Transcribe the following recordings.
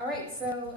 All right, so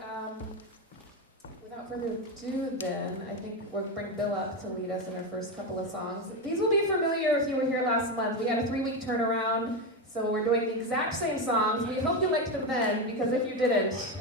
without further ado then, I think we'll bring Bill up to lead us in our first couple of songs. These will be familiar if you were here last month. We had a 3-week turnaround, so we're doing the exact same songs. We hope you liked them then, because if you didn't,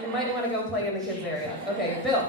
you might want to go play in the kids' area. Okay, Bill.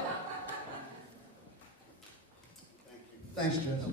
Thanks, Jess.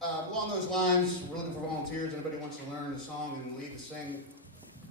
Along those lines, we're looking for volunteers. Anybody wants to learn the song and lead the sing,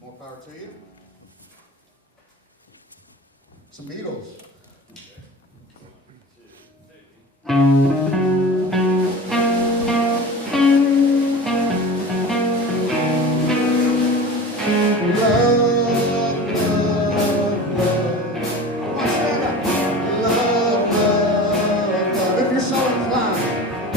more power to you. Some Beatles.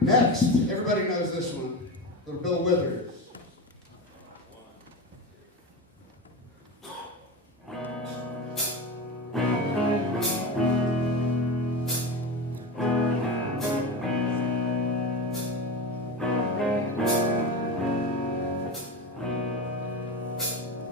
Next, everybody knows this one, little Bill Withers.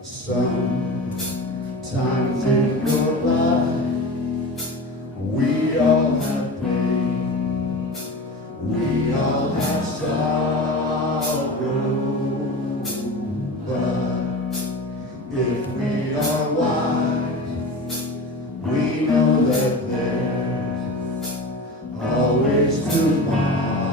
Sometimes in your life, we all have pain. We all have sorrow.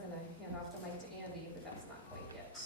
going to hand off the mic to Andy, but that's not quite yet.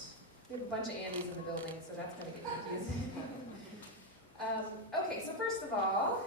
We have a bunch of Andys in the building, so that's going to get confusing. Okay, so first of all,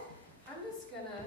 I'm just going to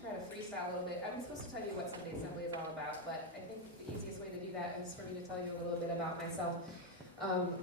try to freestyle a little bit. I'm supposed to tell you what Sunday Assembly is all about, but I think the easiest way to do that is for me to tell you a little bit about myself.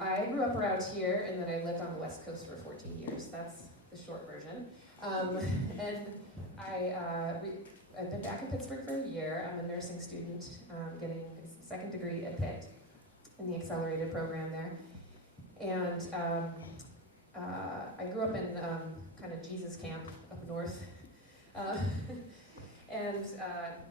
I grew up around here, and then I lived on the West Coast for 14 years. That's the short version. And I've been back in Pittsburgh for a year. I'm a nursing student, getting a second degree at Pitt in the accelerated program there. And I grew up in kind of Jesus camp up north. And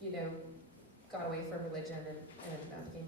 you know, got away from religion and became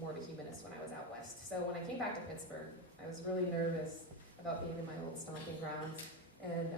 more of a humanist when I was out west. So when I came back to Pittsburgh, I was really nervous about being in my old stomping grounds, and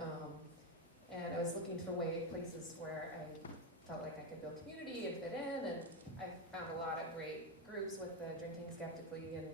I was looking for places where I felt like I could build community and fit in, and I found a lot of great groups with the Drinking Skeptically and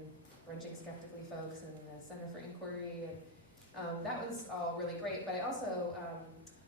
Brunching Skeptically folks and the Center for Inquiry, and that was all really great, but I also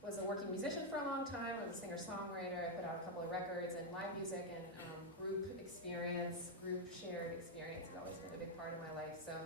was a working musician for a long time. I was a singer-songwriter. I put out a couple of records, and live music and group experience, group shared experience has always been a big part of my life. So,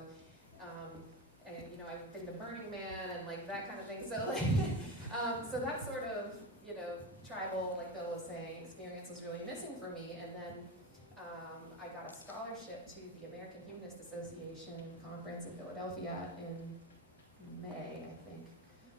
and you know, I've been to Burning Man and like that kind of thing. So like, so that sort of, you know, tribal, like Bill was saying, experience was really missing for me. And then I got a scholarship to the American Humanist Association conference in Philadelphia in May, I think,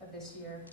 of this year.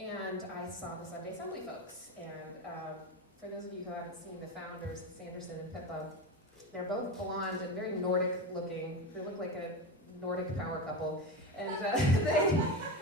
And I saw the Sunday Assembly folks. And for those of you who haven't seen the founders, Sanderson and Pippa, they're both blonde and very Nordic looking. They look like a Nordic power couple. And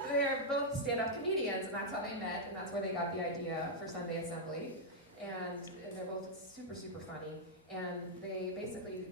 they're both stand-up comedians, and that's how they met, and that's where they got the idea for Sunday Assembly. And they're both super, super funny. And they basically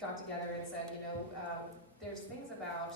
got together and said, you know, there's things about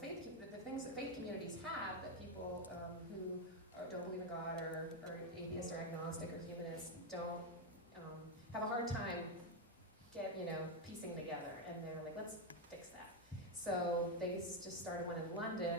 the things that faith communities have that people who don't believe in God or atheist or agnostic or humanist don't have a hard time piecing together. And they're like, let's fix that. So they just started one in London,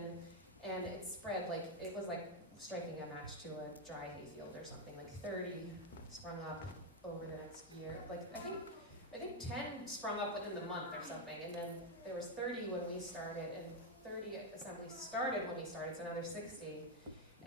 and it spread like, it was like striking a match to a dry hayfield or something. Like 30 sprung up over the next year. Like I think 10 sprung up within the month or something, and then there was 30 when we started, and 30 assemblies started when we started, so now there's 60.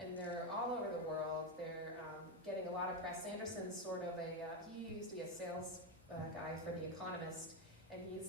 And they're all over the world. They're getting a lot of press. Sanderson's sort of he used to be a sales guy for The Economist, and he's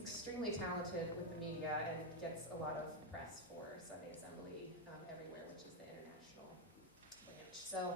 extremely talented with the media and gets a lot of press for Sunday Assembly everywhere, which is the international branch. So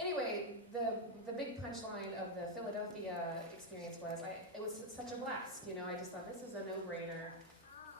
anyway, the big punchline of the Philadelphia experience was, it was such a blast. You know, I just thought this is a no-brainer.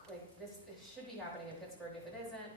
Like this, it should be happening in Pittsburgh if it isn't.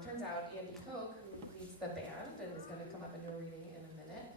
Turns out Andy Koch, who leads the band and is going to come up and do a reading in a minute,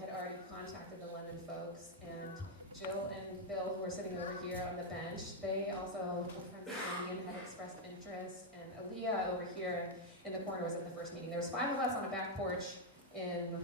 had already contacted the London folks, and Jill and Bill, who are sitting over here on the bench, they also were friends with Andy and had expressed interest, and Aaliyah over here in the corner was at the first meeting. There was 5 of us on a back porch in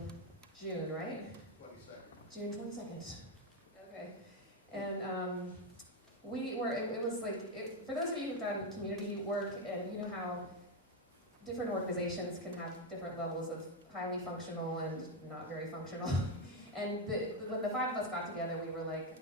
June, right? 22nd. June 22nd. Okay. And it was like, for those of you who've done community work, and you know how different organizations can have different levels of highly functional and not very functional. And when the 5 of us got together, we were like,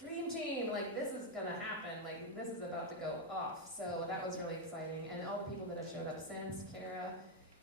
dream team, like this is gonna happen, like this is about to go off. So that was really exciting. And all the people that have showed up since, Kara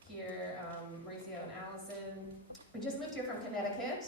here, Mauricio and Allison. We just moved here from Connecticut.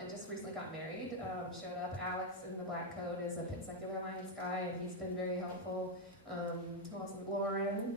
And just recently got married, showed up. Alex in the black coat is a Pitt Secular Alliance guy, and he's been very helpful. Who else? Lauren,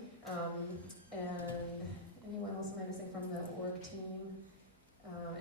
and anyone else am I missing from the org team?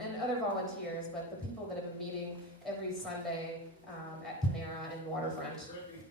And other volunteers, but the people that have been meeting every Sunday at Panera and Waterfront. Brittany.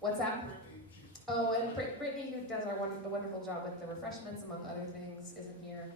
What's that? Brittany, Oh, and Brittany, who does the wonderful job with the refreshments, among other things, isn't here.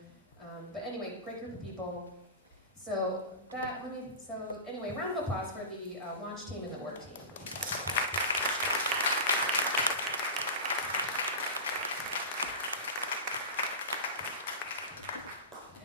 But anyway, great group of people. So anyway, round of applause for the launch team and the work team.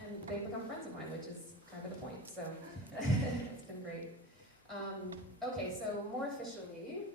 And they've become friends of mine, which is kind of the point, so it's been great. Okay, so more officially,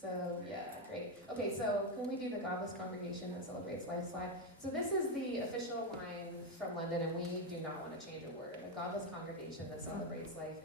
So, yeah, great. Okay, so can we do the Godless Congregation that Celebrates Life slide? So this is the official line from London, and we do not want to change a word. A Godless Congregation that Celebrates Life.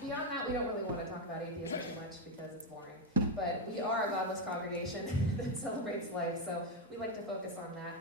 Beyond that, we don't really want to talk about atheism too much because it's boring. But we are a Godless Congregation that celebrates life, so we like to focus on that.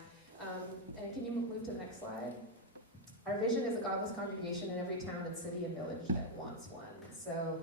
And can you move to the next slide? Our vision is a Godless congregation in every town and city and village that wants one. So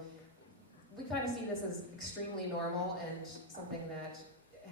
we kind of see this as extremely normal and something that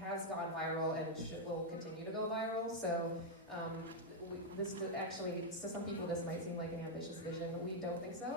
has gone viral and will continue to go viral. So actually, to some people, this might seem like an ambitious vision. We don't think so.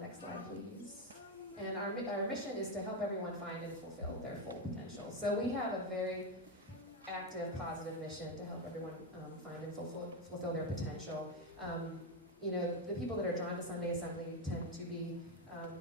Next slide, please. And our mission is to help everyone find and fulfill their full potential. So we have a very active, positive mission to help everyone find and fulfill their potential. The people that are drawn to Sunday Assembly tend to be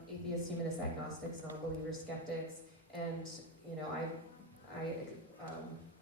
atheists, humanists, agnostics, non-believers, skeptics, and I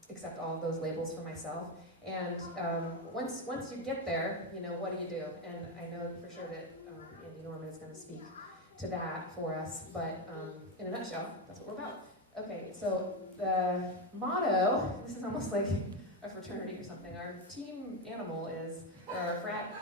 accept all of those labels for myself. And once you get there, what do you do? And I know for sure that Andy Norman is going to speak to that for us, but in a nutshell, that's what we're about. Okay, so the motto, this is almost like a fraternity or something. Our team animal is, or our frat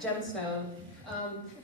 gemstone.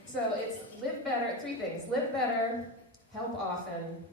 So it's live better, 3 things: live better, help often,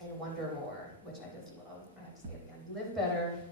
and wonder more, which I just love. I have to say it again. Live better,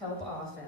help often,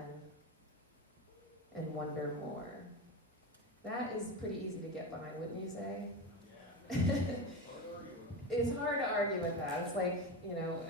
and wonder more. That is pretty easy to get behind, wouldn't you say? Yeah. It's hard to argue with that. It's like,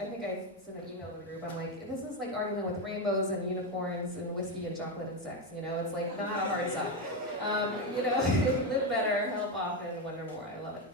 I think I sent an email to the group. I'm like, this is like arguing with rainbows and unicorns and whiskey and chocolate and sex. It's like not a hard sell. Live better, help often, and wonder more. I love it.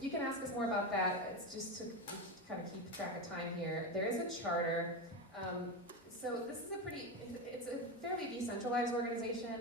You can ask us more about that. It's just to kind of keep track of time here. There is a charter. So this is it's a fairly decentralized organization,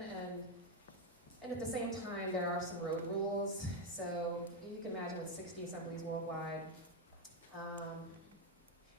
and at the same time, there are some road rules. So you can imagine with 60 assemblies worldwide,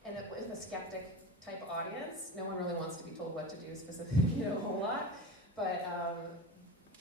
and with a skeptic type audience, no one really wants to be told what to do specifically, a whole lot. But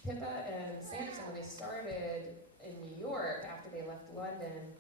Pippa and Sanderson, when they started in New York after they left London,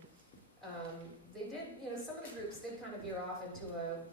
they did, some of the groups did kind of veer off into a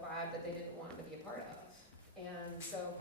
vibe that they didn't want to be a part of. And so,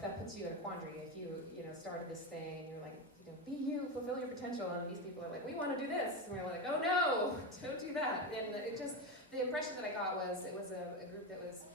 that puts you in a quandary. If you, started this thing, you're like, be you, fulfill your potential, and these people are like, we want to do this. And we're like, oh no, don't do that. And the impression that I got was, it was a group that was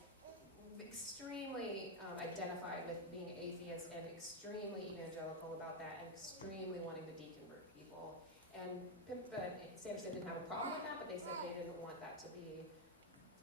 extremely identified with being atheist and extremely evangelical about that and extremely wanting to deconvert people. And Pippa and Sanderson didn't have a problem with that, but they said they didn't want that to be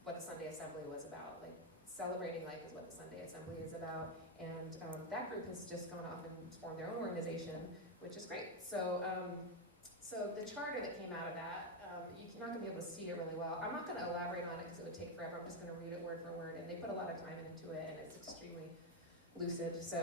what the Sunday Assembly was about. Like, celebrating life is what the Sunday Assembly is about. And that group has just gone off and formed their own organization, which is great. So the charter that came out of that, you're not going to be able to see it really well. I'm not going to elaborate on it because it would take forever. I'm just going to read it word for word. And they put a lot of time into it, and it's extremely lucid. So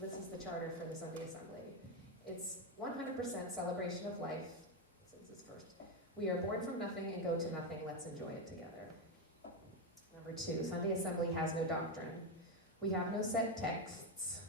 this is the charter for the Sunday Assembly. It's 100% celebration of life. So this is first. We are born from nothing and go to nothing. Let's enjoy it together. Number 2, Sunday Assembly has no doctrine. We have no set texts,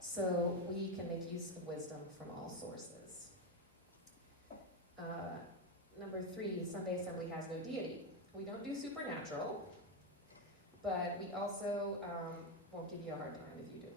so we can make use of wisdom from all sources. Number 3, Sunday Assembly has no deity. We don't do supernatural, but we also won't give you a hard time if you do.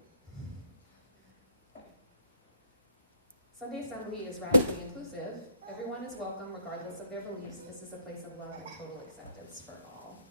Sunday Assembly is radically inclusive. Everyone is welcome regardless of their beliefs. This is a place of love and total acceptance for all.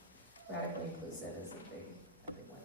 Radically inclusive is a big one.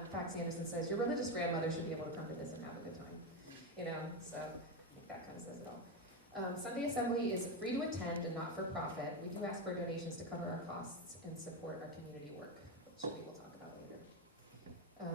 In fact, Sanderson says, your religious grandmother should be able to come to this and have a good time. So I think that kind of says it all. Sunday Assembly is free to attend and not for profit. We do ask for donations to cover our costs and support our community work, which we will talk about later.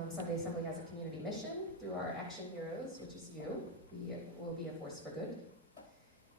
Sunday Assembly has a community mission through our action heroes, which is you. We will be a force for good.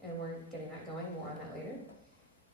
And we're getting that going, more on that later.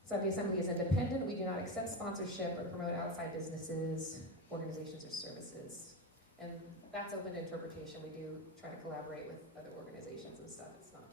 Sunday Assembly is independent. We do not accept sponsorship or promote outside businesses, organizations, or services. And that's open to interpretation. We do try to collaborate with other organizations and stuff. It's not,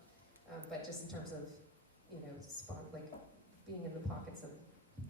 but just in terms of, like being in the pockets of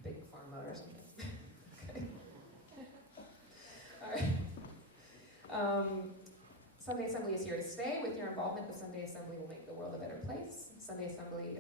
big pharma or something. Okay. All right. Sunday Assembly is here to stay. With your involvement, the Sunday Assembly will make the world a better place. Sunday Assembly,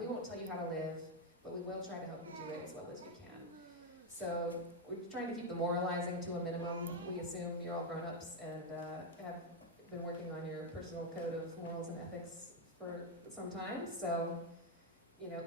we won't tell you how to live, but we will try to help you do it as well as you can. So we're trying to keep the moralizing to a minimum. We assume you're all grown-ups and have been working on your personal code of morals and ethics for some time. So,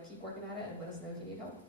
keep working at it and let us know if you need help.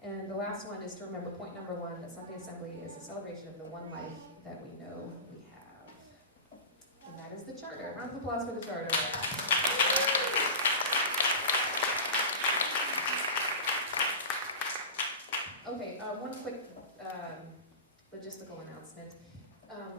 And the last one is to remember point number 1, that Sunday Assembly is a celebration of the one life that we know we have. And that is the charter. Round of applause for the charter. Okay, one quick logistical announcement.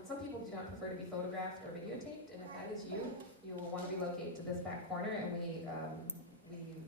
Some people do not prefer to be photographed or videotaped, and if that is you, you will want to relocate to this back corner, and we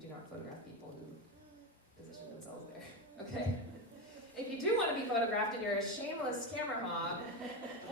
do not photograph people who position themselves there. Okay? If you do want to be photographed and you're a shameless camera hog,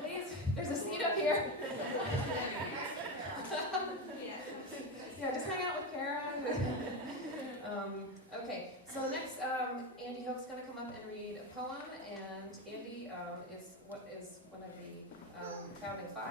please, there's a seat up here. Yeah, just hang out with Kara. Okay, so next, Andy Hoke's going to come up and read a poem, and Andy is one of the founding 5,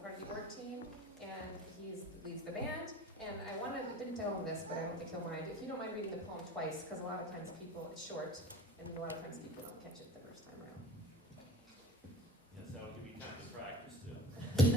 part of the org team, and he leads the band. And I didn't tell him this, but I don't think he'll mind. If you don't mind reading the poem twice, because a lot of times it's short, and a lot of times people don't catch it the first time around. Yes, that will give you time to practice too. Your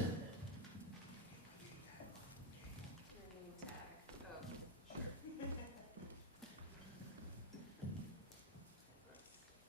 name tag. Oh, sure.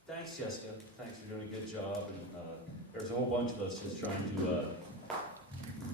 Thanks, Jessica. Thanks for doing a good job. And there's a whole bunch of us just trying to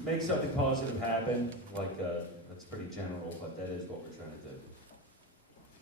make something positive happen. That's pretty general, but that is what we're trying to do.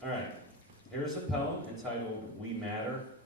All right. Here's a poem entitled "We Matter."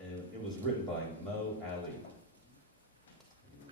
It was written by Mo Ali.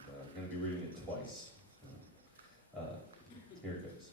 I'm going to be reading it twice. Here it goes.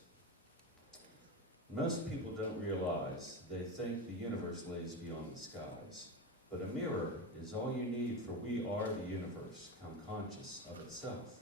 Most people don't realize they think the universe lays beyond the skies. But a mirror is all you need, for we are the universe, come conscious of itself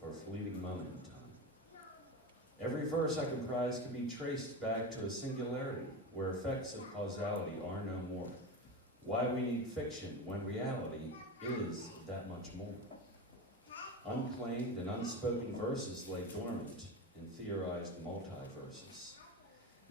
for a fleeting moment in time. Every verse I comprise can be traced back to a singularity, where effects of causality are no more. Why we need fiction when reality is that much more. Unclaimed and unspoken verses lay dormant in theorized multiverses.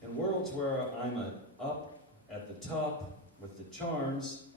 In worlds where I'm up at the top with the charms,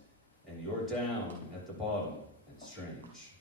and you're down at the bottom and strange.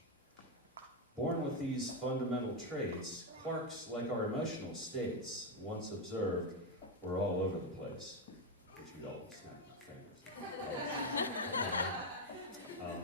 Born with these fundamental traits, quarks like our emotional states, once observed, were all over the place. Which you'd all snap your fingers.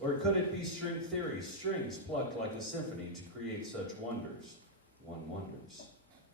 Or could it be string theory, strings plucked like a symphony to create such wonders? One wonders.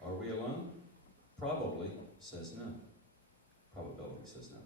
Are we alone? Probably says no. Probability says no.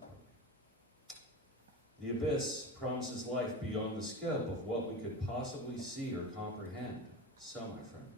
The abyss promises life beyond the scope of what we could possibly see or comprehend. So, my friend,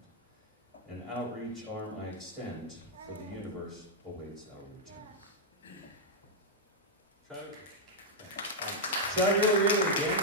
an outreach arm I extend, for the universe awaits our return. Should I really read it again?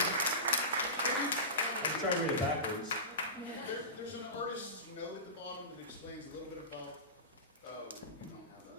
I'm trying to read it backwards. There's an artist's note at the bottom that explains a little bit about, we don't have that.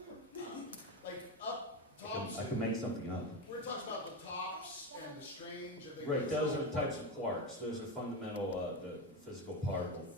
Like up tops. I can make something up. Where it talks about the tops and the strange. And Right, those are types of quarks. Those are fundamental, the physical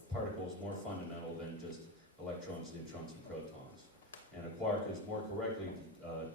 particles more fundamental than just electrons, neutrons, and protons. And a quark is more correctly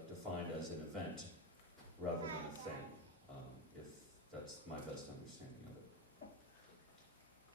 defined as an event rather than a thing, if that's my best understanding of it.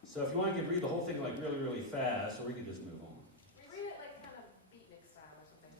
So if you want to read the whole thing like really, really fast, or we could just move on. We read it like kind of beatnik style or something.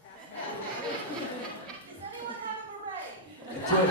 Does anyone have a beret? Enjoy it.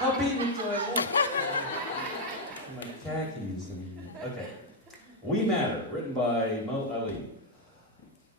How beatnik do I want? My khakis and okay. We Matter, written by Mo Ali.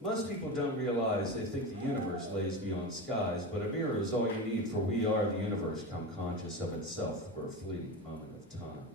Most people don't realize they think the universe lays beyond skies, but a mirror is all you need, for we are the universe come conscious of itself for a fleeting moment of time.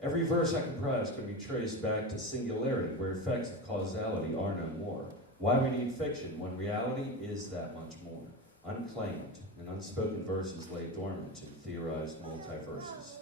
Every verse I comprise can be traced back to singularity, where effects of causality are no more. Why we need fiction when reality is that much more. Unclaimed and unspoken verses lay dormant in theorized multiverses.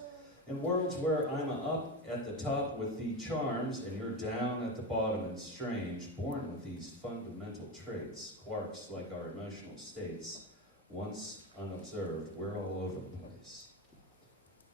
In worlds where I'm up at the top with the charms and you're down at the bottom and strange, born with these fundamental traits, quarks like our emotional states, once unobserved, we're all over the place.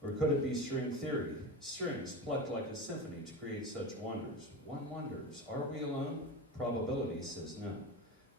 Or could could it be string theory? Strings plucked like a symphony to create such wonders. One wonders, are we alone? Probability says no.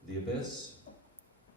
The abyss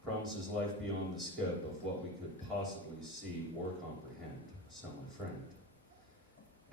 promises life beyond the scope of what we could possibly see or comprehend. So, my friend,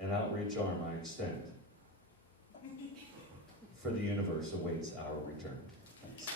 an outreach arm I extend, for the universe awaits our return. Thanks.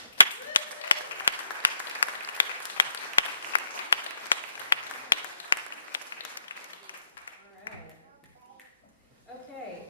Okay,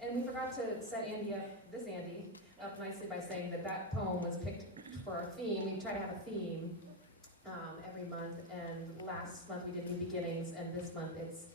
and we forgot to set Andy up nicely by saying that poem was picked for our theme. We try to have a theme every month, and last month we did New Beginnings, and this month it's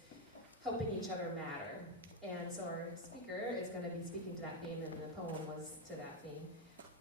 Helping Each Other Matter. And so our speaker is going to be speaking to that theme, and the poem was to that theme.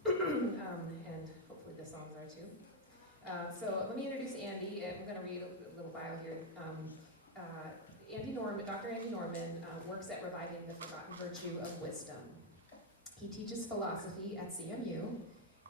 And hopefully the songs are too. So let me introduce Andy. I'm going to read a little bio here. Dr. Andy Norman works at reviving the forgotten virtue of wisdom. He teaches philosophy at CMU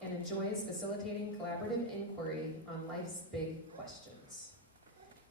and enjoys facilitating collaborative inquiry on life's big questions.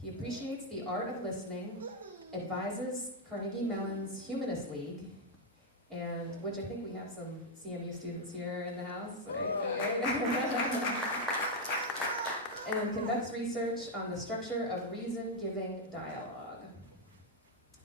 He appreciates the art of listening, advises Carnegie Mellon's Humanist League, and which I think we have some CMU students here in the house, right? And conducts research on the structure of reason-giving dialogue.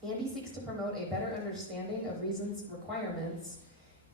Andy seeks to promote a better understanding of reason's requirements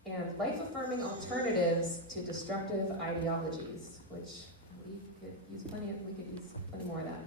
and life-affirming alternatives to destructive ideologies, which we could use plenty more of that.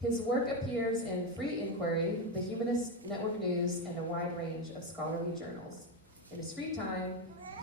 His work appears in Free Inquiry, the Humanist Network News, and a wide range of scholarly journals. In his free time,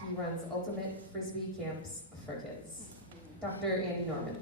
he runs ultimate Frisbee camps for kids. Dr. Andy Norman.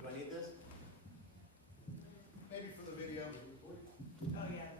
Do I need this? Maybe for the video. Oh, yeah.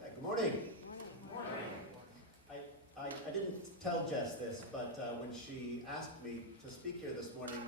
Good morning. I didn't tell Jess this, but when she asked me to speak here this morning,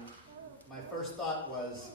my first thought was,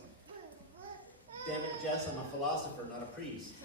damn it, Jess, I'm a philosopher, not a priest.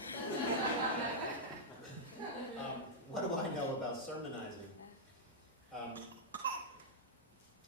What do I know about sermonizing?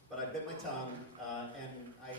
But I bit my tongue, and I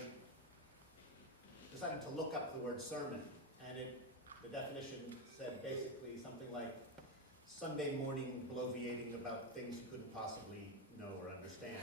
decided to look up the word sermon, and the definition said basically something like Sunday morning bloviating about things you couldn't possibly know or understand.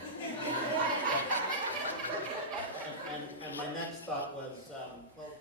and my next thought was, well,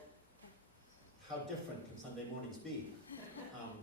how different can Sunday mornings be? I'm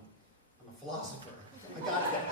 a philosopher. I got that.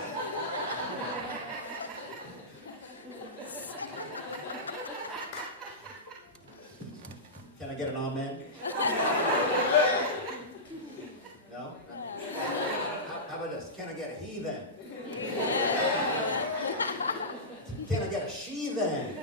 Can I get an amen? No? How about this? Can I get a he then? Can I get a she then?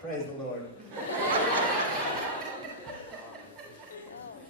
Praise the Lord.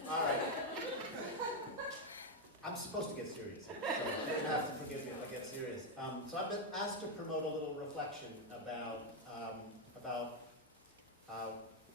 All right. I'm supposed to get serious, so you're going to have to forgive me if I get serious. So I've been asked to promote a little reflection about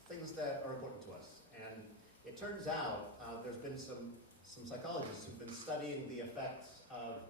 things that are important to us. And it turns out there's been some psychologists who've been studying the effects of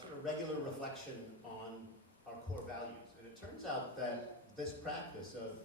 sort of regular reflection on our core values. And it turns out that this practice of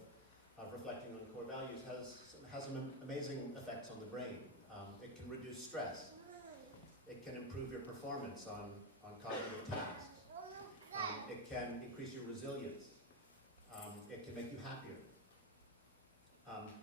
reflecting on core values has some amazing effects on the brain. It can reduce stress. It can improve your performance on cognitive tasks. It can increase your resilience. It can make you happier.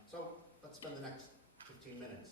So let's spend the next 15 minutes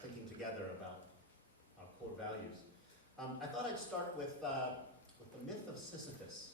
thinking together about our core values. I thought I'd start with the myth of Sisyphus.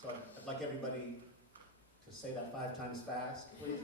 So I'd like everybody to say that 5 times fast, please.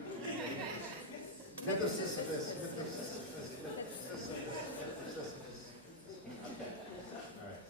Myth of Sisyphus, myth of Sisyphus, myth of Sisyphus, myth of Sisyphus. Okay, all right.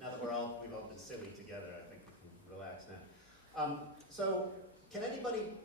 Now that we've all been silly together, I think we can relax now. So can anybody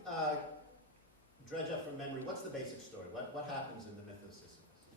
dredge up from memory, what's the basic story? What happens in the myth of Sisyphus?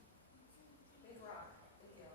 Big rock, big hill.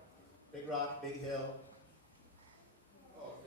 Big rock, big hill. Oh,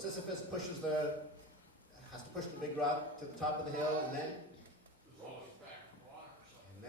Sisyphus has to push the big rock to the top of the hill, and then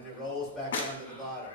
it rolls back down to the bottom.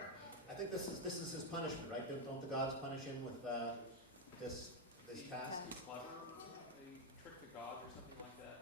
I think this is his punishment, right? Don't the gods punish him with this task? Clever? They trick the gods or something like that?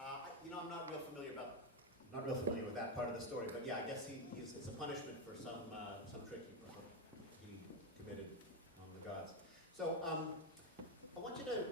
I'm not real familiar with that part of the story, but yeah, I guess it's a punishment for some trick he committed on the gods. So I want you to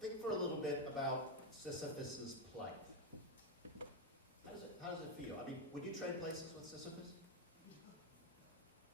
think for a little bit about Sisyphus's plight. How does it feel? I mean, would you trade places with Sisyphus?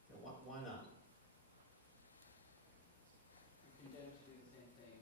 Yeah, why not? You're condemned to do the same thing.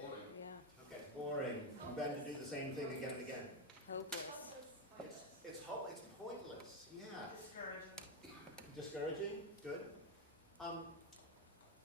Boring. Yeah. Okay, boring. Condemned to do the same thing again and again. Hopeless. It's pointless. Yeah. Discouraging. Discouraging? Good.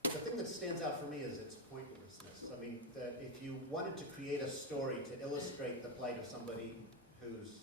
The thing that stands out for me is its pointlessness. I mean, that if you wanted to create a story to illustrate the plight of somebody who's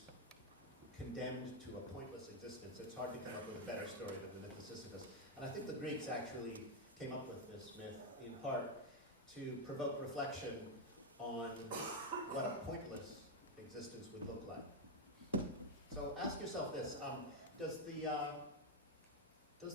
condemned to a pointless existence, it's hard to come up with a better story than the myth of Sisyphus. And I think the Greeks actually came up with this myth in part to provoke reflection on what a pointless existence would look like. So ask yourself this, does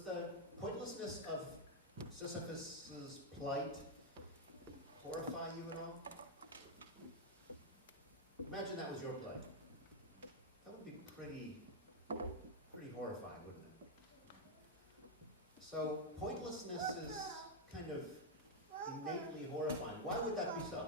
the pointlessness of Sisyphus's plight horrify you at all? Imagine that was your plight. That would be pretty horrifying, wouldn't it? So pointlessness is kind of innately horrifying. Why would that be so?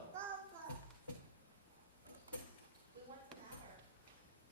We want to matter.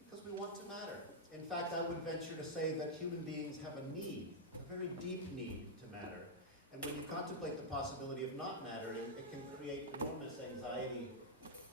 Because we want to matter. In fact, I would venture to say that human beings have a need, a very deep need to matter. And when you contemplate the possibility of not mattering, it can create enormous anxiety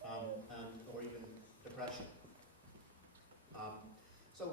or even depression. So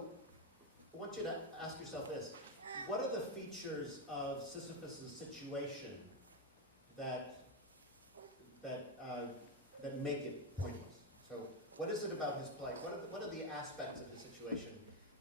I want you to ask yourself this. What are the features of Sisyphus' situation that make it pointless? So what is it about his plight? What are the aspects of his situation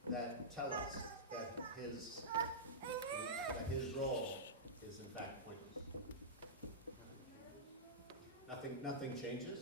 that tell us that his role is in fact pointless? Nothing changes.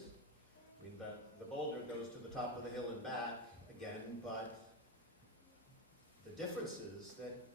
I mean, the boulder goes to the top of the hill and back again, but the difference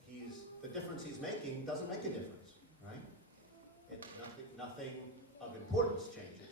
he's making doesn't make a difference, right? Nothing of importance changes,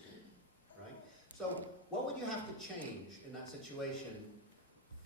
right? So what would you have to change in that situation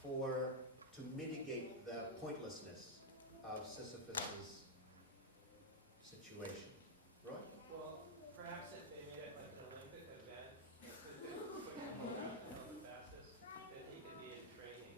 to mitigate the pointlessness of Sisyphus's situation? Roy? Well, perhaps if they made it like an Olympic event, put him around the fastest, then he could be in training.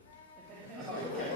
Okay.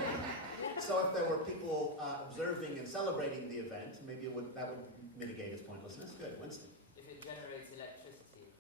So if there were people observing and celebrating the event, maybe that would mitigate its pointlessness. Good. Winston? If it generates electricity.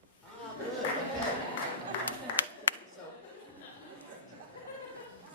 Good. Okay. So,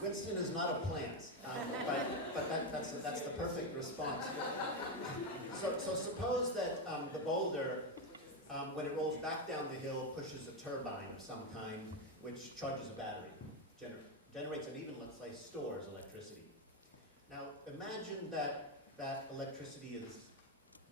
Winston is not a plant, but that's the perfect response. So suppose that the boulder, when it rolls back down the hill, pushes a turbine of some kind, which charges a battery, generates and even, let's say, stores electricity. Now, imagine that electricity is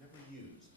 never used.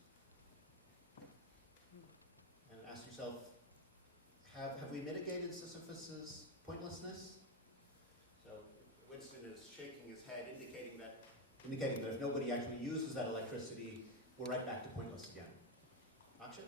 And ask yourself, have we mitigated Sisyphus's pointlessness? So Winston is shaking his head, indicating that if nobody actually uses that electricity, we're right back to pointless again. Akshay?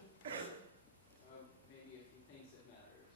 Maybe if he thinks it matters.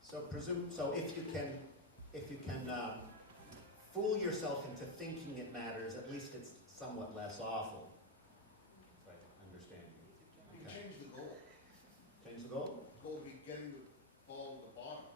So if you can fool yourself into thinking it matters, at least it's somewhat less awful. Right, I understand you. You change the goal. Change the goal? The goal would be getting the ball to the bottom.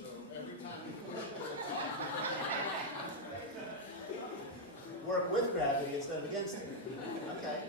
So every time you push it to the top, Work with gravity instead of against it. Okay.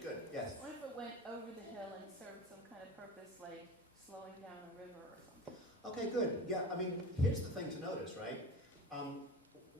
Good, yes. What if it went over the hill and served some kind of purpose, like slowing down a river or something? Okay, good. Yeah, I mean, here's the thing to notice, right?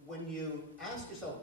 When you ask yourself,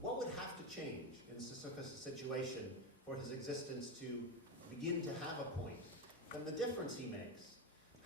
what would have to change in Sisyphus' situation for his existence to begin to have a point, then the difference he makes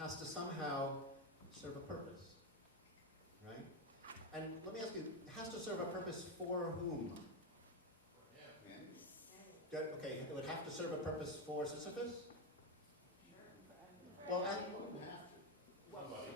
has to somehow serve a purpose, right? And let me ask you, it has to serve a purpose for whom? serve a purpose for Sisyphus? Sure. Well, You wouldn't have to. Nobody.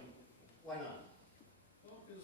why not? Well, because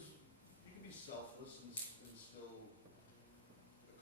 you can be selfless and still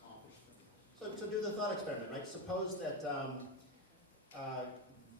accomplish things. So do the thought experiment, right? Suppose that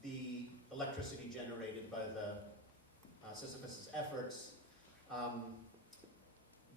the electricity generated by the Sisyphus's efforts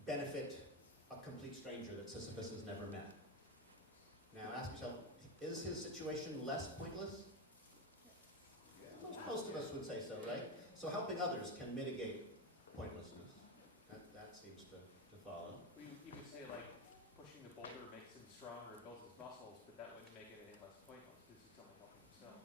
benefit a complete stranger that Sisyphus has never met. Now ask yourself, is his situation less pointless? Most of us would say so, right? So helping others can mitigate pointlessness. That seems to follow. You could say like pushing the boulder makes him stronger, builds his muscles, but that wouldn't make anything less pointless because he's only helping himself.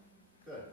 Good.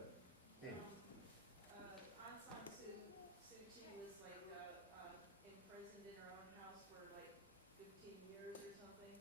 Amy. Aung San Suu Kyi was like imprisoned in her own house for like 15 years or something,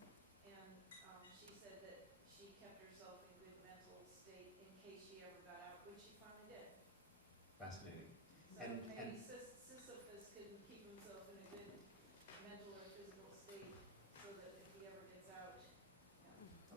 and she said that she kept herself in good mental state in case she ever got out, which she finally did. Fascinating. So And- maybe Sisyphus could keep himself in a good mental or physical state so that if he ever gets out.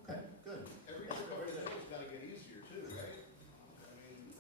Okay, good. Every That's trip up very the good. hill's gotta get easier too, right? I mean,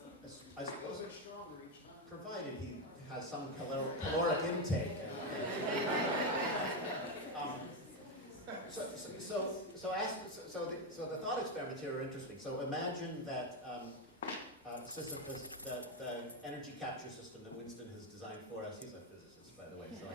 I it suppose, goes stronger each time. provided he has some caloric intake. So the thought experiments here are interesting. So imagine that Sisyphus, the energy capture system that Winston has designed for us. He's a physicist, by the way. So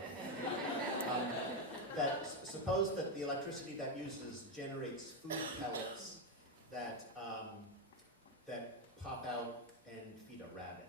suppose that the electricity that uses generates food pellets that pop out and feed a rabbit.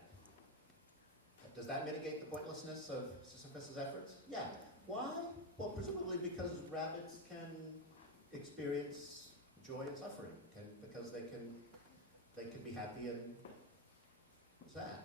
Does that mitigate the pointlessness of Sisyphus's efforts? Yeah. Why? Well, presumably because rabbits can experience joy and suffering, because they can be happy and sad.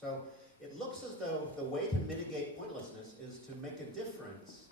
So it looks as though the way to mitigate pointlessness is to make a difference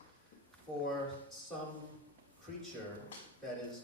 for some creature that is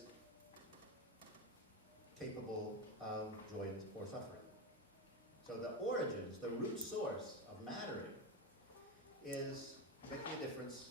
capable of joy or suffering. So the origins, the root source of mattering is making a difference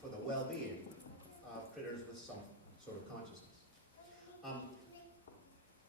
for the well-being of critters with some sort of consciousness.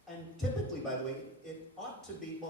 And typically, by the way, it ought to be,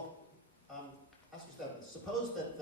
ask yourself, suppose that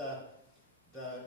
the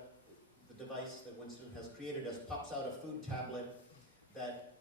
device that Winston has created pops out a food tablet that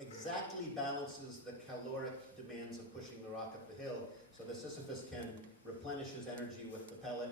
exactly balances the caloric demands of pushing the rock up the hill, so that Sisyphus can replenish his energy with the pellet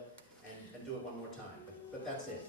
and do it one more time. But that's it.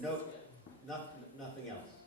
No, nothing else.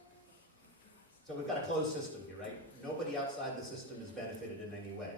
So we've got a closed system here, right? Nobody outside the system is benefited in any way.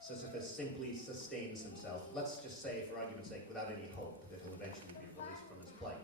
Sisyphus simply sustains himself, let's just say, for argument's sake, without any hope that he'll eventually be released from his plight.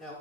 Now,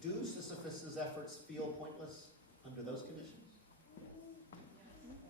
do Sisyphus's efforts feel pointless under those conditions?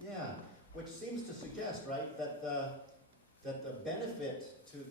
Yeah, which seems to suggest, right, that the benefit to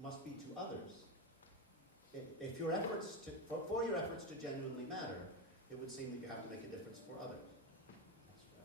must be to others. If your efforts for your efforts to genuinely matter, it would seem that you have to make a difference for others.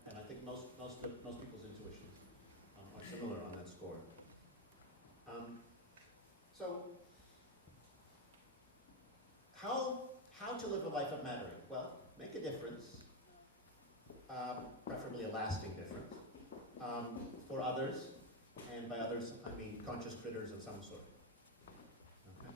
And I think most people's intuitions are similar on that score. So, how to live a life of mattering? Well, make a difference, preferably a lasting difference, for others, and by others I mean conscious critters of some sort. Okay.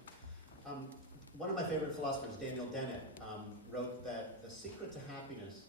One of my favorite philosophers, Daniel Dennett, wrote that the secret to happiness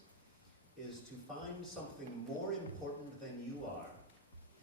is to find something more important than you are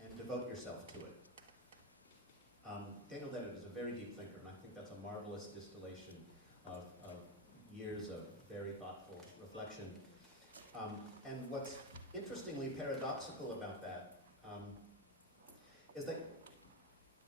and devote yourself to it. Daniel Dennett is a very deep thinker, and I think that's a marvelous distillation of years of very thoughtful reflection. And what's interestingly paradoxical about that is that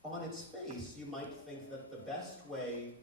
on its face, you might think that the best way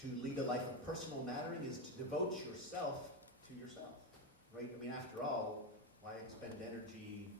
to lead a life of personal mattering is to devote yourself to yourself, right? I mean, after all, why expend energy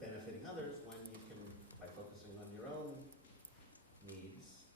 benefiting others when you can, by focusing on your own needs,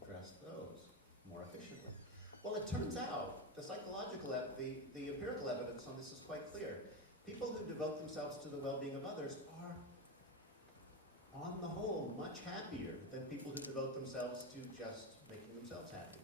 address those more efficiently? Well, it turns out the the empirical evidence on this is quite clear. People who devote themselves to the well-being of others are, on the whole, much happier than people who devote themselves to just making themselves happy.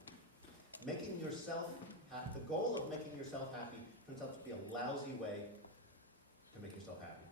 Making yourself the goal of making yourself happy turns out to be a lousy way to make yourself happy.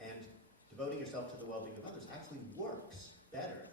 And devoting yourself to the well-being of others actually works better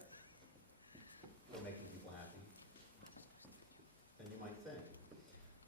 for making people happy than you might think.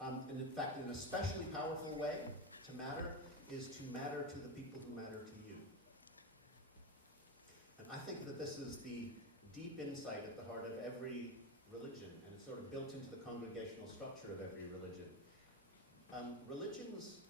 And in fact, an especially powerful way to matter is to matter to the people who matter to you. And I think that this is the deep insight at the heart of every religion, and it's sort of built into the congregational structure of every religion. Religions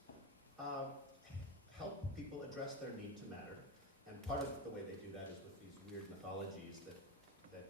help people address their need to matter, and part of the way they do that is with these weird mythologies that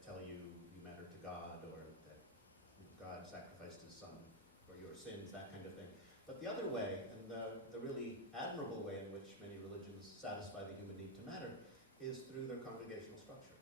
tell you you matter to God, or that God sacrificed his son for your sins, that kind of thing. But the other way, and the really admirable way in which many religions satisfy the human need to matter, is through their congregational structure,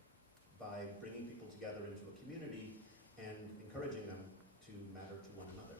by bringing people together into a community and encouraging them to matter to one another.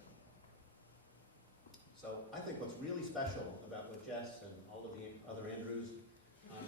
So I think what's really special about what Jess and all of the other Andrews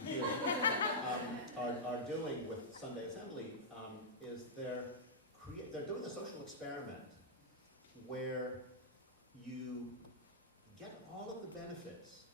here are doing with Sunday Assembly is they're doing a social experiment where you get all of the benefits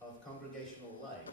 of congregational life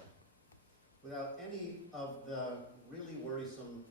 without any of the really worrisome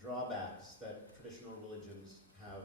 drawbacks that traditional religions have,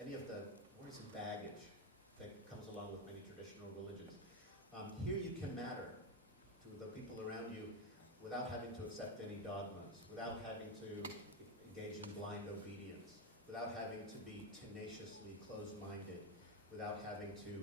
any of the worrisome baggage that comes along with many traditional religions. Here you can matter to the people around you without having to accept any dogmas, without having to engage in blind obedience, without having to be tenaciously closed-minded, without having to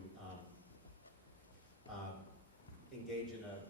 engage in a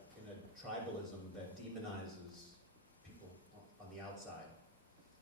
tribalism that demonizes people on the outside.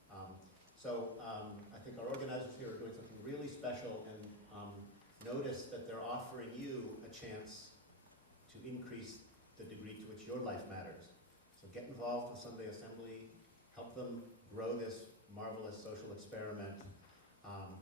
I think our organizers here are doing something really special, and notice that they're offering you a chance to increase the degree to which your life matters. So get involved with Sunday Assembly, help them grow this marvelous social experiment,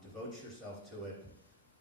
devote yourself to it,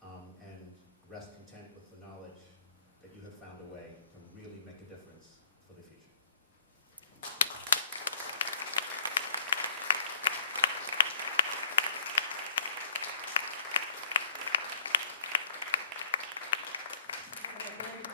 and rest content with the knowledge that you have found a way to really make a difference for the future.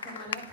Come on up.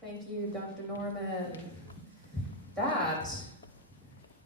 Thank you, Dr. Norman. That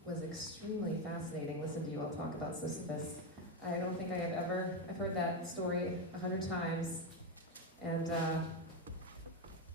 was extremely fascinating. Listen to you all talk about Sisyphus. I don't think I've heard that story 100 times. And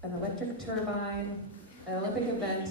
an electric turbine, an Olympic event,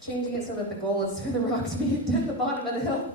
changing it so that the goal is for the rock to be at the bottom of the hill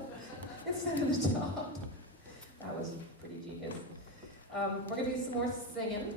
instead of the top. That was pretty genius. We're gonna do some more singing.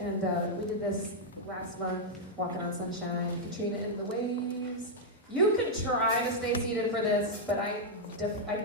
And we did this last month, Walking on Sunshine, Katrina and the Waves. You can try to stay seated for this, but I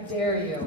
dare you.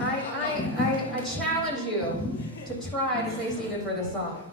I challenge you to try to stay seated for this song.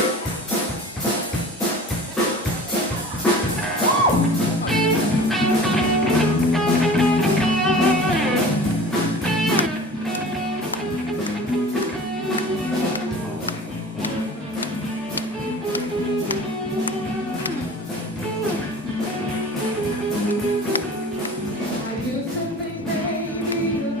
I used to think maybe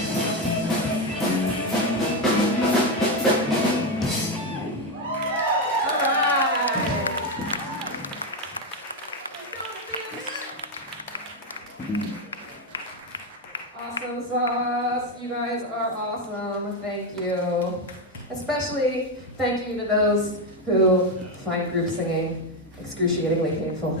Awesome sauce. You guys are awesome. Thank you. Especially thank you to those who find group singing excruciatingly painful.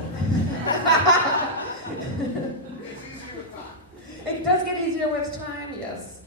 It does get easier with time, yes.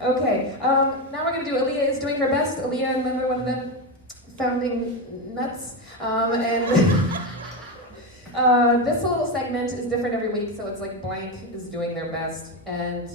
Okay, now we're going to do Aaliyah is doing her best. Aaliyah, another one of the founding nuts. This little segment is different every week, so it's like blank is doing their best. And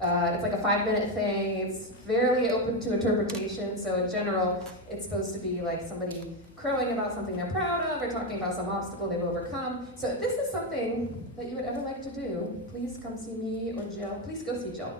it's like a 5-minute thing. It's fairly open to interpretation, so in general, it's supposed to be like somebody crowing about something they're proud of or talking about some obstacle they've overcome. So if this is something that you would ever like to do, please come see me or Jill. Please go see Jill.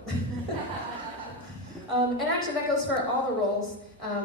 And actually, that goes for all the roles.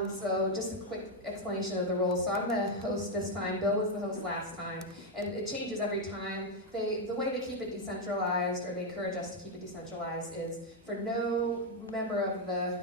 So just a quick explanation of the roles. So I'm the host this time. Bill was the host last time. And it changes every time. The way to keep it decentralized, or they encourage us to keep it decentralized, is for no member of the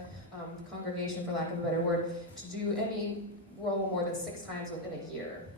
congregation, for lack of a better word, to do any role more than 6 times within a year.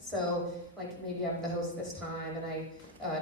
So, like, maybe I'm the host this time, and I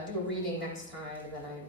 do a reading next time, and then I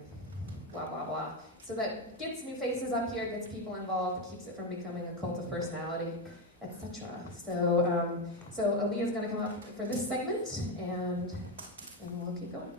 blah, blah, blah. So that gets new faces up here, gets people involved, keeps it from becoming a cult of personality, etc. So Aaliyah's going to come up for this segment, and then we'll keep going.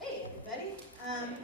Hey, everybody. I'm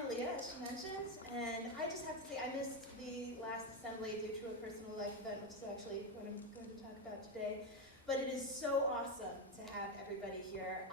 Aaliyah, as she mentioned, and I just have to say I missed the last assembly due to a personal life event, which is actually what I'm going to talk about today. But it is so awesome to have everybody here.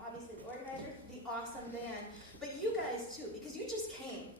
Obviously the organizer, the awesome band, but you guys too, because you just came.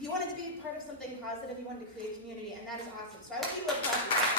You wanted to be part of something positive, you wanted to create community, and that is awesome. So I want you to applaud for that.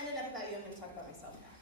And enough about you, I'm going to talk about myself now.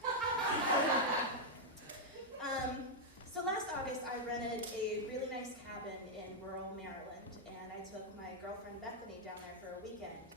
So last August, I rented a really nice cabin in rural Maryland, and I took my girlfriend Bethany down there for a weekend.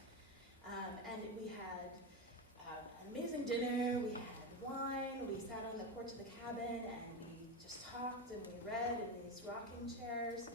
And we had an amazing dinner, we had wine, we sat on the porch of the cabin, and we just talked, and we read in these rocking chairs.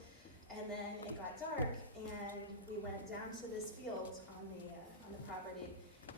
And then it got dark, and we went down to this field on the property,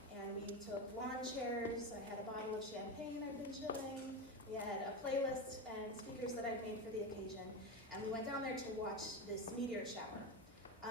and we took lawn chairs. I had a bottle of champagne I'd been chilling. We had a playlist and speakers that I'd made for the occasion, and we went down there to watch this meteor shower.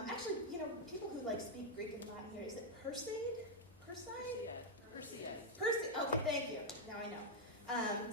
Actually, people who speak Greek and Latin here, is it Perseid? Perseid? Perseid. Okay, thank you. Now I know.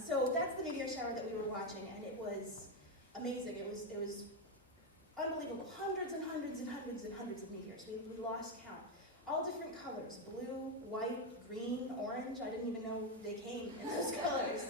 So that's the meteor shower that we were watching, and it was amazing. It was unbelievable. Hundreds and hundreds and hundreds and hundreds of meteors. We lost count. All different colors: blue, white, green, orange. I didn't even know they came in those colors.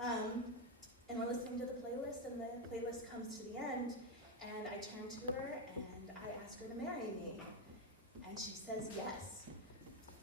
And we're listening to the playlist, and the playlist comes to the end, and I turn to her, and I ask her to marry me. And she says yes.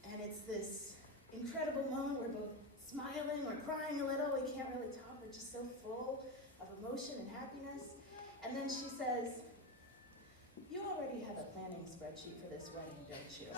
And it's this incredible moment. We're both smiling, we're crying a little, we can't really talk, we're just so full of emotion and happiness. And then she says, "You already have a planning spreadsheet for this wedding, don't you?"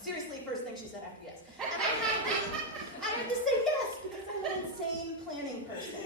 Seriously, first thing she said after yes. And I had to say yes, because I'm an insane planning person.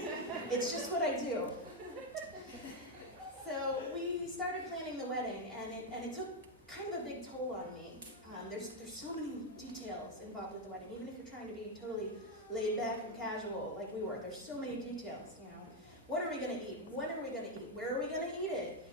It's just what I do. So we started planning the wedding, and it took kind of a big toll on me. There's so many details involved with the wedding, even if you're trying to be totally laid back and casual like we were. There's so many details, What are we going to eat? When are we going to eat? Where are we going to eat it?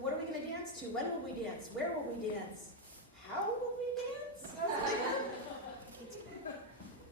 What are we going to dance to? When will we dance? Where will we dance? How will we dance?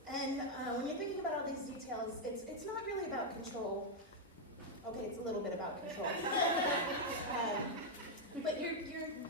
And when you're thinking about all these details, it's not really about control. Okay, it's a little bit about control. But you're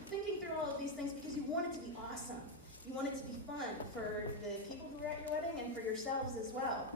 thinking through all of these things because you want it to be awesome. You want it to be fun for the people who are at your wedding and for yourselves as well.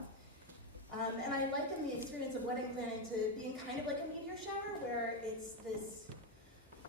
And I liken the experience of wedding planning to being kind of like a meteor shower, where it's this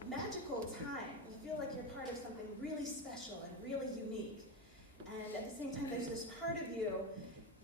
magical time. You feel like you're part of something really special and really unique. And at the same time, there's this part of you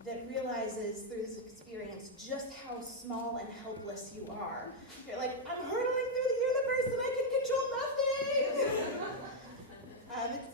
that realizes through this experience just how small and helpless you are. You're like, I'm hurtling through the universe and I can control nothing!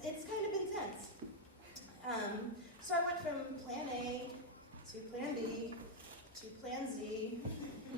It's kind of intense. So I went from plan A to plan B to plan Z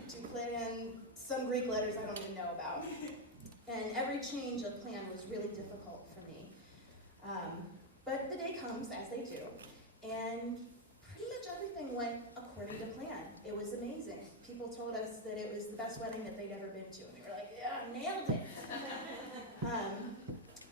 to plan some Greek letters I don't even know about. And every every change of plan was really difficult for me. But the day comes, as they do, and pretty much everything went according to plan. It was amazing. People told us that it was the best wedding that they'd ever been to, and we were like, yeah, nailed it.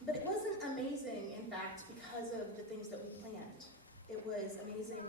But it wasn't amazing, in fact, because of the things that we planned. It was amazing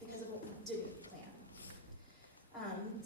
because of what we didn't plan.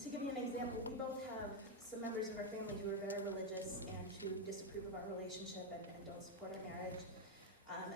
To give you an example, we both have some members of our family who are very religious and who disapprove of our relationship and don't support our marriage.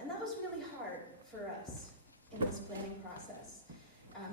And that was really hard for us in this planning process,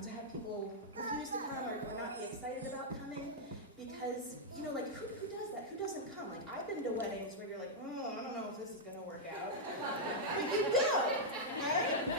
to have people refuse to come or not be excited about coming because, you know, like, who does that? Who doesn't come? Like, I've been to weddings where you're like, I don't know if this is going to work out. But you go, right?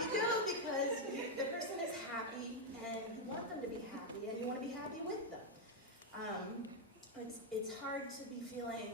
You go because the person is happy and you want them to be happy and you want to be happy with them. It's hard to be feeling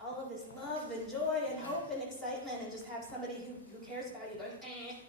all of this love and joy and hope and excitement and just have somebody who cares about you going,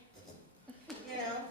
you know?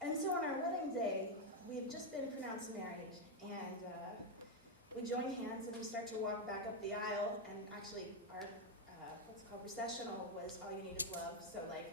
And so on our wedding day, we've just been pronounced married, and we join hands and we start to walk back up the aisle, and actually our, what's it called, processional was All You Need Is Love, so like,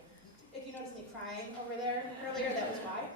if you notice me crying over there earlier, that was why.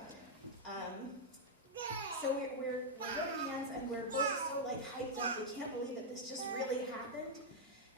So we're holding hands and we're both so like hyped up, we can't believe that this just really happened,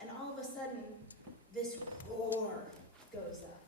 and all of a sudden, this roar goes up.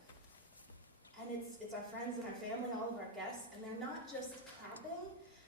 And it's our friends and our family, all of our guests, and they're not just clapping,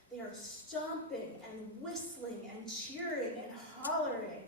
they are stomping and whistling and cheering and hollering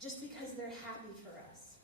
just because they're happy for us.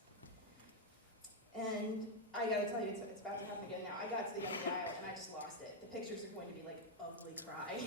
And I gotta tell you, it's about to happen again now. I got to the end of the aisle and I just lost it. The pictures are going to be like ugly cry.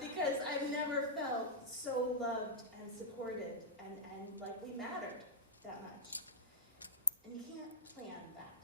Because I've never felt so loved and supported and like we mattered that much. And you can't plan that.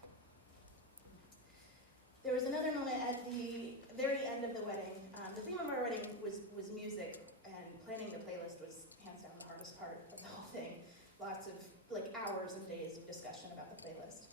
There was another moment at the very end of the wedding. The theme of our wedding was music, and planning the playlist was hands down the hardest part of the whole thing. Lots of like hours and days of discussion about the playlist.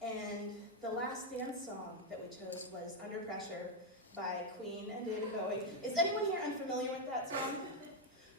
And the last dance song that we chose was Under Pressure by Queen and David Bowie. Is anyone here unfamiliar with that song?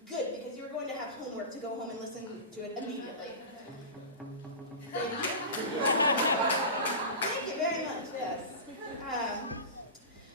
Good, because you were going to have homework to go home and listen to it immediately. Thank you. Thank you very much, yes.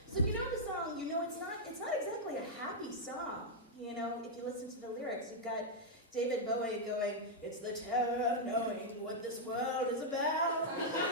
So if you know the song, you know it's not exactly a happy song. You know, if you listen to the lyrics, you've got David Bowie going, it's the terror of knowing what this world is about.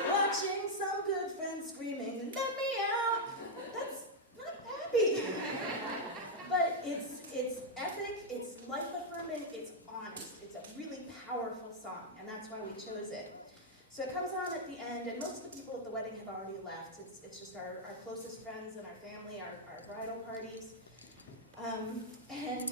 Watching some good friends screaming, let me out. That's not happy. But it's epic, it's life-affirming, it's honest. It's a really powerful song, and that's why we chose it. So it comes on at the end, and most of the people at the wedding have already left. It's just our closest friends and our family, our bridal parties. And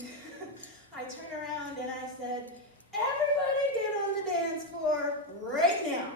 I turned around and I said, everybody get on the dance floor right now.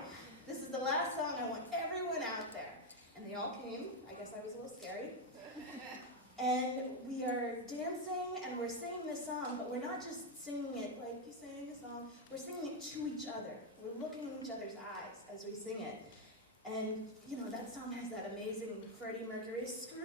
This is the last song, I want everyone out there. And they all came. I guess I was a little scary. And we are dancing and we're singing this song, but we're not just singing it like you sang a song. We're singing it to each other. We're looking in each other's eyes as we sing it. And, you know, that song has that amazing Freddie Mercury scream,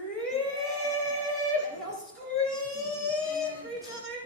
and we all scream for each other.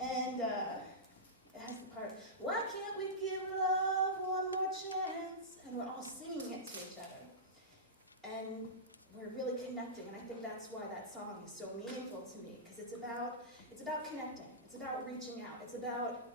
And it has the part, why can't we give love one more chance? And we're all singing it to each other. And we're really connecting, and I think that's why that song is so meaningful to me, because it's about connecting, it's about reaching out, it's about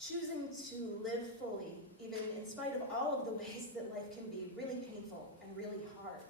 choosing to live fully, even in spite of all of the ways that life can be really painful and really hard.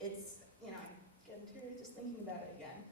It's, you know, I'm getting teary just thinking about it again.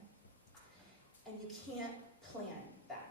And you can't plan that.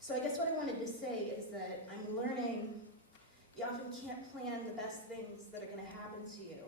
So I guess what I wanted to say is that I'm learning you often can't plan the best things that are going to happen to you,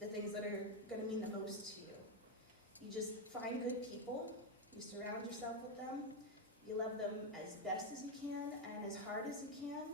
the things that are going to mean the most to you. You just find good people, you surround yourself with them, you love them as best as you can and as hard as you can,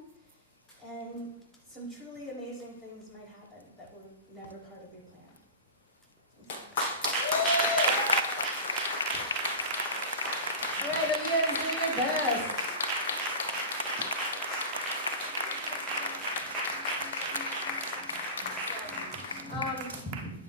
and some truly amazing things might happen that were never part of your plan. Right, Amelia's doing your best.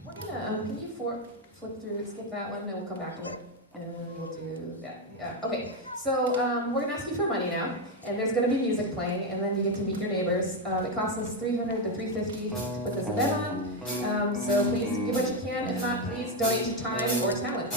We're gonna, can you flip through, skip that one, and we'll come back to it. And we'll do that. Yeah. Okay, so we're gonna ask you for money now, and there's gonna be music playing, and then you get to meet your neighbors. It costs us $300 to $350 to put this event on. So please give what you can. If not, please donate your time or talent.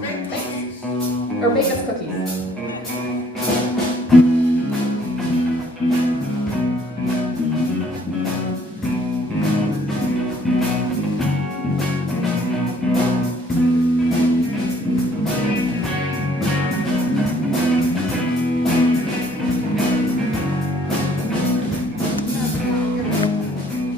Great, thanks. Or bake us cookies.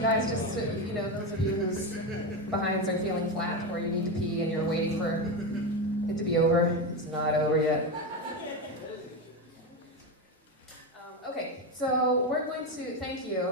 Guys, just so, you know, those of you whose behinds are feeling flat or you need to pee and you're waiting for it to be over, it's not over yet. Okay, so we're going to thank you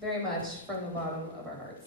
very much from the bottom of our hearts.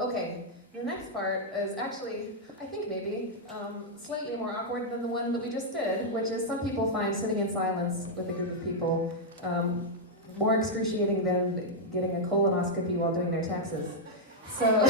Okay, the next part is actually, I think maybe, slightly more awkward than the one that we just did, which is some people find sitting in silence with a group of people more excruciating than getting a colonoscopy while doing their taxes. So, so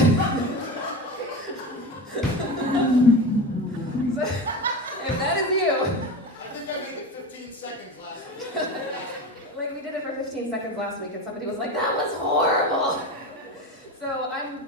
if that is you. I think I made it 15 seconds last week. Like we did it for 15 seconds last week and somebody was like, that was horrible.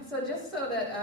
So just so that,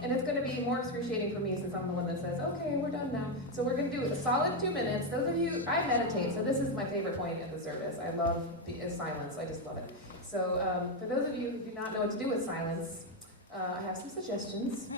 and it's going to be more excruciating for me since I'm the one that says, okay, we're done now. So we're going to do a solid 2 minutes. Those of you, I meditate, so this is my favorite point at the service. I love silence. I just love it. So for those of you who do not know what to do with silence, I have some suggestions.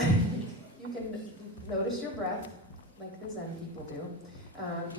You can notice your breath, like the Zen people do.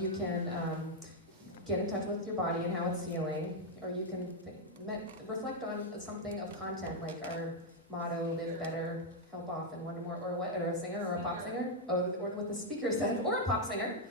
You can get in touch with your body and how it's feeling, or you can reflect on something of content, like our motto, live better, help often, wonder more, or a singer or a pop singer, or what the speaker said, or a pop singer.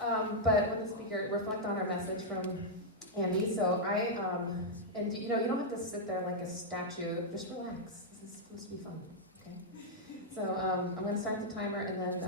But what the speaker, reflect on our message from Andy. So and you know, you don't have to sit there like a statue, just relax. This is supposed to be fun, okay? So I'm gonna start the timer and then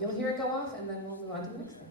you'll hear it go off and then we'll move on to the next thing.